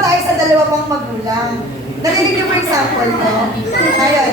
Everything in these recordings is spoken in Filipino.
naman tayo sa dalawa pang magulang. Narinig niyo po example ko? Ayun.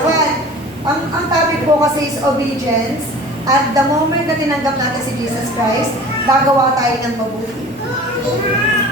Ayan. Ang topic po kasi is obedience. At the moment na tinanggap natin si Jesus Christ, gagawa tayo ng mabuti.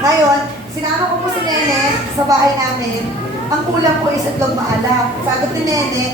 Ngayon, sinama ko po si Nene sa bahay namin. Ang kulang po is itlog maalat. Sagot ni Nene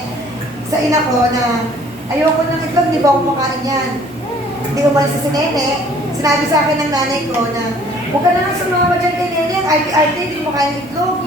sa ina ko na ayoko ng itlog, di ba ako makain yan? Hindi umalis si Nene. Sinabi sa akin ng nanay ko na huwag ka na lang sumama dyan kay Nene. Arte, hindi mo makain itlog.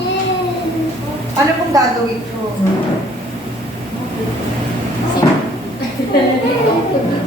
Ano pong gagawin ko?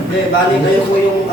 Hindi, bali kayo po yung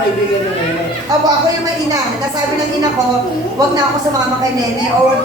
kaibigan na Nene. Ako yung may ina. Nasabi ng ina ko, huwag na ako sumama kay Nene o huwag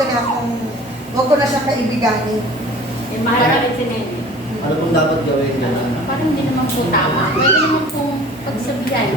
ko na siyang kaibiganin. Eh, mahal ka rin si Nene. Ano pong dapat gawin niya? Parang hindi naman po tama. Pwede naman pong pagsabihan.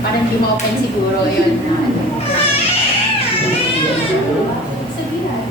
Parang hindi ma-open siguro yun na ano. Sabihan.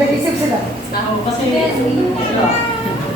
Nag-isip sila.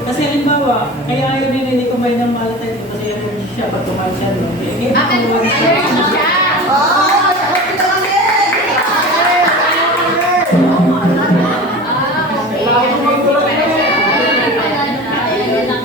Kasi halimbawa, kaya ayaw ni Nene kumain ng malatin kasi ayaw siya pag kumain siya. No? Allergy siya! Ah! Kita lang din!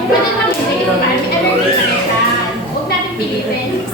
Pwede lang hindi. Allergy siya. Huwag natin pilitin.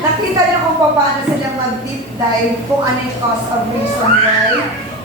Nakita niyo kung paano sila mag-deep dive kung ano yung cause of reason why.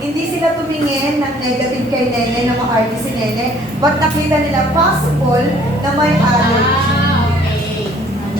Hindi sila tumingin ng negative kay Nene, na ma-argue si Nene, but nakita nila possible na may allergy. Okay.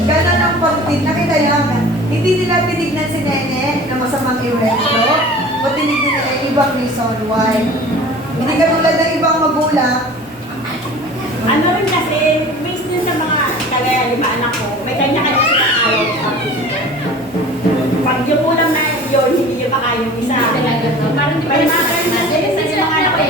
Ganon ang pag-deep. Nakita niyo, hindi nila tinignan si Nene na masamang erecto, but tinignan nila yung ibang reason why. Hindi katulad ng ibang magulang. Ano rin kasi, based din sa mga kagaya lima anak ko, may kanya-kanya silang ayaw sa pag yung ulam na yun, hindi yung makain yung isa. Talaga to. Parang di pa May rin mga ganun na din sa mga anak ko.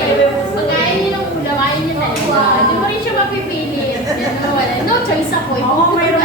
Pag ayaw niyo ng ulam, ayaw niyo talaga. Di mo rin siya mapipili. No choice ako. Oo, meron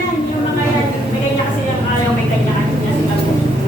yan. Yung mga yan, may kanya kasi yung ayaw, may kanya-kanya silang gusto.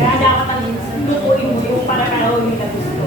Kaya dapat ang lutuin mo yung para karaw yung gusto.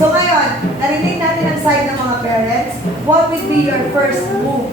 So ngayon, narinig natin ang side ng mga parents. What would be your first move?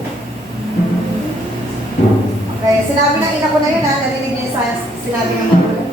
Okay, sinabi ng ina ko na yun ha, narinig niya sa sinabi ng magulang.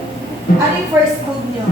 Ano yung first move niyo?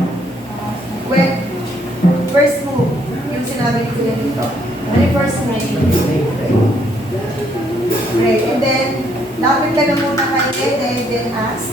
When, first move, yung sinabi ni Kuya dito. Ano yung first move? Pray. And then, lapit ka na muna kay Nene, then ask.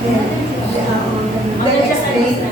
Then explain.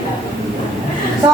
So,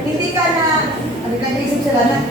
hindi ka na, nag-isip sila na,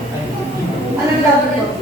anong gagawin mo?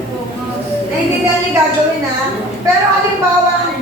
Naiintindihan niyo gagawin ha? Pero halimbawa,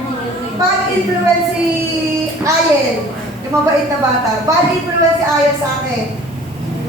bad influence si Ayen, yung mabait na bata, bad influence si Ayen sa akin.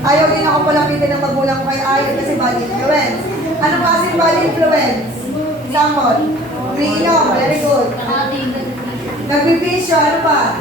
Ayaw din ako palapitin ng magulang ko kay Ayen kasi bad influence. Ano pa kasi bad influence? Example, umiinom, very good. Nagbibisyo, ano pa?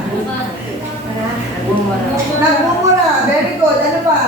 Nagmumura, very good. Ano pa?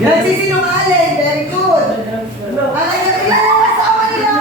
Nagsisinungaling, very good. Alay na yung asawa nila.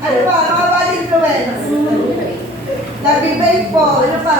Ano pa? Mga bad influence. Nagbibail po. Ano pa?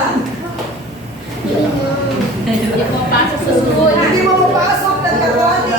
Hindi mo pasok sa school. Hindi mo mapasok. Nagkakawani.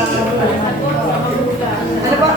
Ano pa?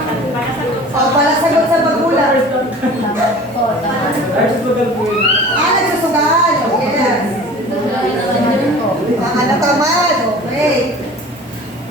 O, palasagot sa magulang. Nagsusugal. Yes. Mga natamad. Okay.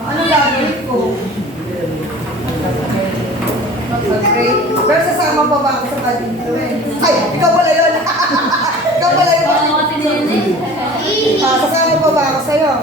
Anong gagawin ko? Okay. Pero sasama pa ba ako sa bad influence? Ay, ikaw pala yun. Ikaw pala yun. Sasama pa ba ako sa'yo?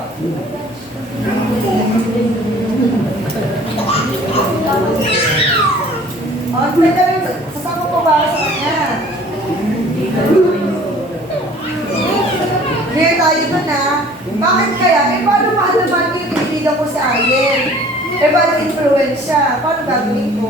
Pwede rin, sasama pa ba ako sa kanya? Ngayon tayo dun ha. Bakit kaya? Paano mahal naman yung kaibigan ko sa Ayen? Paano influence siya? Paano gagawin ko?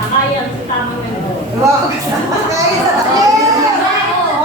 Akaya sa tamang nito. Wow! Kaya sa tayo!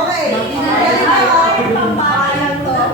Okay.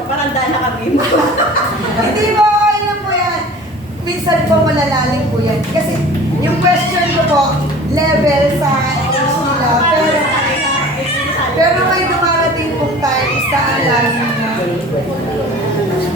Parang dala kami. Hindi mo, alam mo yan. Minsan po malalalim po yan. Kasi yung question ko po, level sa age nila. Pero may dumarating pong time sa alam na.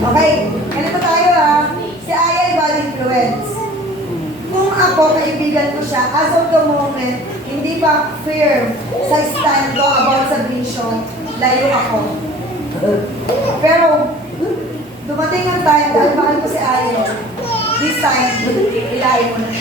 Okay, ganito tayo ha. Si Aya ay bad influence. Kung ako, kaibigan ko siya, as of the moment, hindi pa firm sa stand ko about sa vision, layo ako. Pero, dumating ang time, dahil mahal ko si Ayo, this time, ilayo ko na.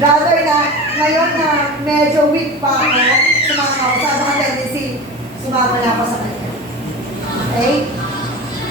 Rather na, ngayon na medyo weak pa ako, sumama ako sa mga tendency, sumama na ako sa kanya. Okay?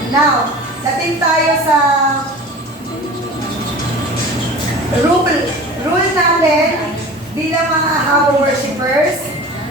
Now, dating tayo sa rule natin bilang mga habang worshippers.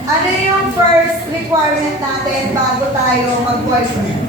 Ano yung first requirement natin bago tayo mag-boyfriend?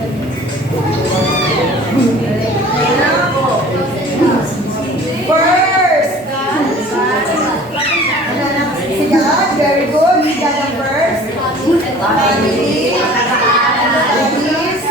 First! Ano na? Si God, very good. Si God ang first. Family. Studies.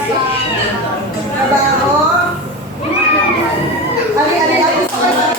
Trabaho. Ari-ari. Gusto ko sa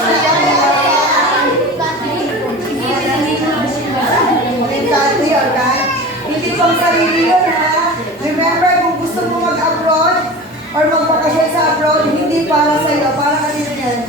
country or God. Hindi pang sarili yun, ha? Remember, kung gusto mo mag-abroad or magbakasyon sa abroad, hindi para sa iyo, para kanino yan.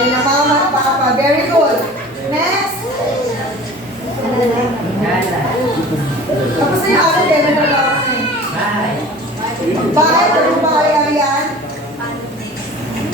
Yun ang mama, papa. Very good. Next. Tapos na yung ako, Demi, nalaman na eh. Bakit? Kung bakari-arian?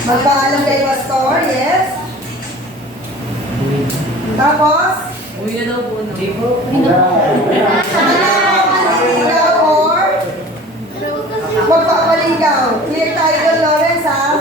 Magpaalam kay Pastor, yes. Tapos? Uwi na daw po. Hindi po. Magpapaligaw or magpapaligaw. Clear tayo doon, Lawrence, ha?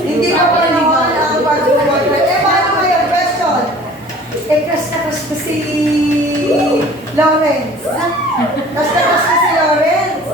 Hindi pa pa noon ang pag-boyfriend. Eh, paano ngayon? Question. Eh, crush na crush ko si Lawrence. Crush na crush ko si Lawrence.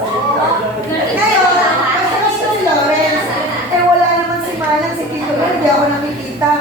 Ngayon, crush na crush ko si Lawrence. Eh, wala naman si Manang, si Tito Lawrence. Hindi ako nakikita.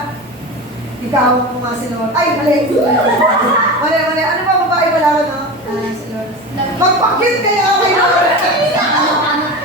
Ikaw mo nga si Lawrence. Ay, mali. Mali. Ano ba babae pala ko, no? Si Lawrence. Magpakit kaya kay Lawrence.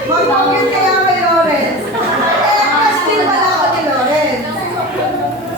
Magpakit kaya kay Lawrence. Eh, crush din pala ako ni Lawrence.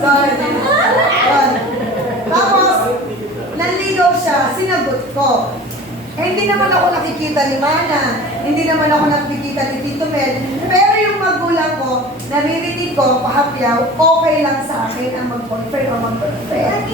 Sorry. One. Tapos, nanligaw siya, sinagot ko. Eh, hindi naman ako nakikita ni Mana. Hindi naman ako nakikita ni Tito Mel. Pero yung magulang ko, naririnig ko, pahapyaw, okay lang sa akin ang mag-boyfriend o mag-boyfriend.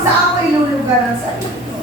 Saan ko ilulugar ang sarili ko?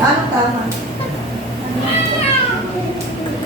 Ano tama?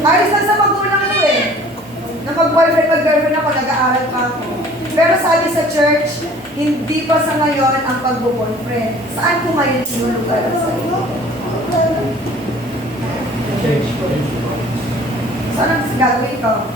Ayos lang sa magulang ko eh. Na mag-boyfriend, mag-girlfriend ako, nag-aaral pa ako. Pero sabi sa church, hindi pa sa ngayon ang pag-boyfriend. Saan ko ngayon ilulugar ang sarili ko? Saan ang gagawin ko?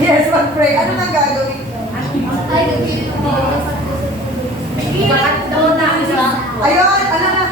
Yes, mag-pray. Ano nang gagawin ko? Ayun, ano na?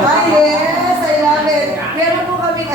Ah, yes, I love it. Meron po kami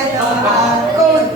code.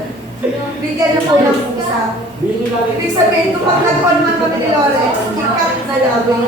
Bigyan na po ng pusa. Ibig sabihin, kung pag nag-on man kami ni Lawrence, ikat na namin.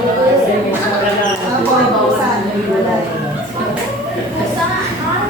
Pusa.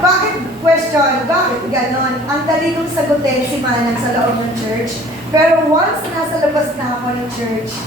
Bakit question? Bakit ganon? Ang dali nung sagutin si Manang sa loob ng church. Pero once nasa labas na ako ng church,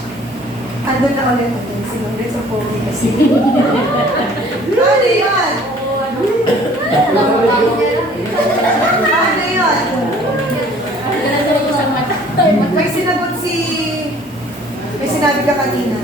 andun na ulit natin. Sinunod sa pogi kasi. Ano yan? Ano yan? May sinabi ka kanina.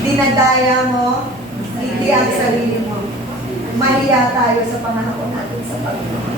Dinadaya mo, hindi ang sarili mo. Mahiya tayo sa pangako natin sa Panginoon.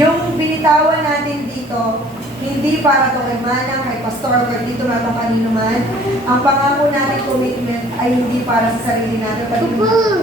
Yung binitawan natin dito, hindi para to kay Manang, kay Pastor, kay Tito, kay kanino man. Ang pangako natin, commitment, ay hindi para sa sarili natin,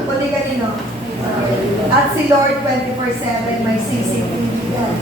kundi kanino. At si Lord 24/7 may CCTV yan.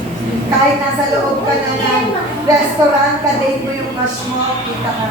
Kahit nasa loob ka na ng restaurant, ka-date mo yung cash mo, kita ka.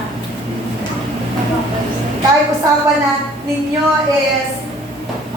Kahit usapan na ninyo is,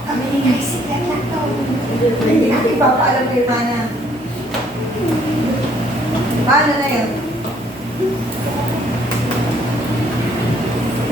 kami ni guys, secret lang to. Hindi natin ipapaalam kay Mana. Paano na yun?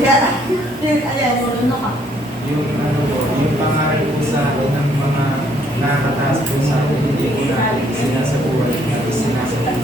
Yeah. Yes. Yung pangaral po sa atin ng mga nakakataas po sa atin, hindi po natin sinasabuhay, natin sinasabuhay.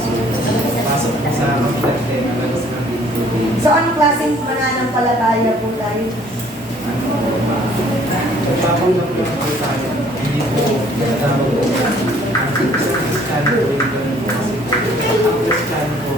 Pasok po sa kapitagten, alagas natin po. So, anong klaseng mananampalataya po tayo? Nagpapanggap lang po tayo, hindi po natawag po. Ang Kristiyano po, yung ganun po kasi po. Ang Kristiyano po,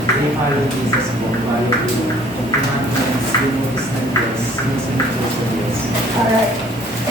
hindi follow Jesus po, follow yung commandments, yung utos ng Diyos, sinusunod po sa Diyos. Alright.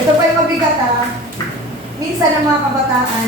Ito pa yung mabigat Minsan ang mga kabataan,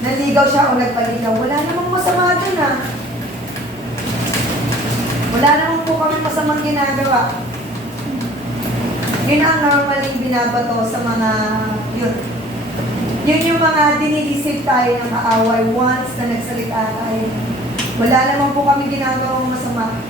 naligaw siya o nagpaligaw. Wala namang masama dun Wala namang po kami masamang ginagawa. Yun ang normaling binabato sa mga yun. Yun yung mga diniisip tayo ng kaaway once na nagsalita tayo. Wala naman po kami ginagawang masama.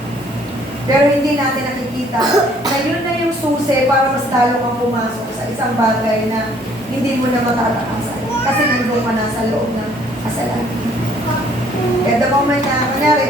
Pero hindi natin nakikita na yun na yung susi para mas lalo kang pumasok sa isang bagay na hindi mo na matatakasan. Kasi nandun ka na sa loob ng kasalanan. At the moment na, kunyari,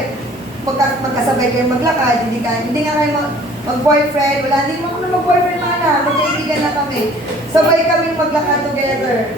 magkasabay kayo maglakad, hindi nga kayo mag-boyfriend, hindi mo kami mag-boyfriend magkaibigan na kami. Sabay kami maglakad together.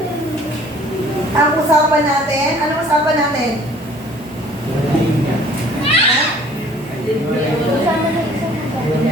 Ang usapan natin, anong usapan natin?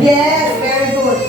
Yes, very good.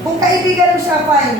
Kung kaibigan mo siya, fine.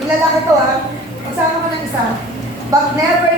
Yung lalaki to magsama mo ng isa. But never,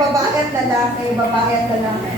babae at lalaki, babae at lalaki.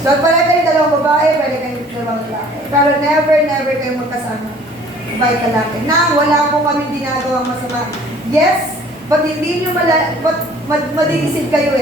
So, pwede kayong dalawang babae, pwede kayong dalawang lalaki. Pero never kayo magkasama. Babae at lalaki. Na wala po kami ginagawang masama. Yes, but hindi nyo madidisid kayo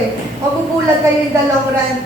Magugulat kayo in the long run.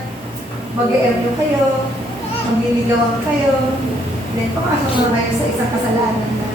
Mag-e-MU kayo, magliligawan kayo. Then, papasok na kayo sa isang kasalanan na.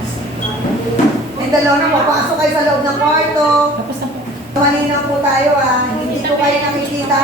In the long run, papasok kayo sa loob ng kwarto. Tapos na po. Malinaw po tayo Hindi ko kayo nakikita.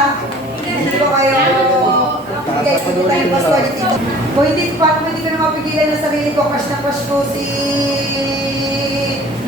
Hindi ko kayo nakikita yung pastor dito. Kung hindi ko na mapigilan na sarili ko, crush na crush ko si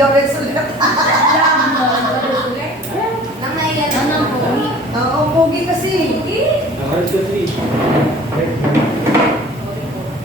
Lawrence Ulat. Oo, pogi kasi.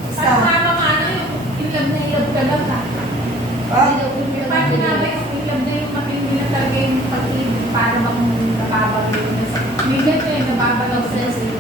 Basta.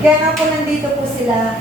Kaya nga po nandito po sila.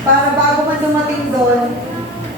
Para bago man dumating doon,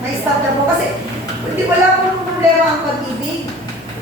may stop na po. Kasi hindi wala po problema ang pag-ibig.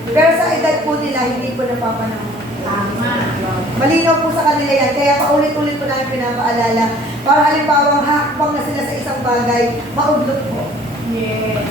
Pero sa edad po nila, hindi po napapanahon. Malinaw po sa kanila yan. Kaya paulit-ulit po namin pinapaalala. Para halimbawa, hakbang na sila sa isang bagay, maudlot po. Yes.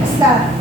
Basta,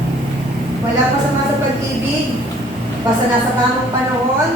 wala masama sa pag-ibig. Basta nasa tamang panahon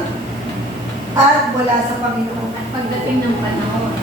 at wala sa Panginoon. At pagdating ng panahon.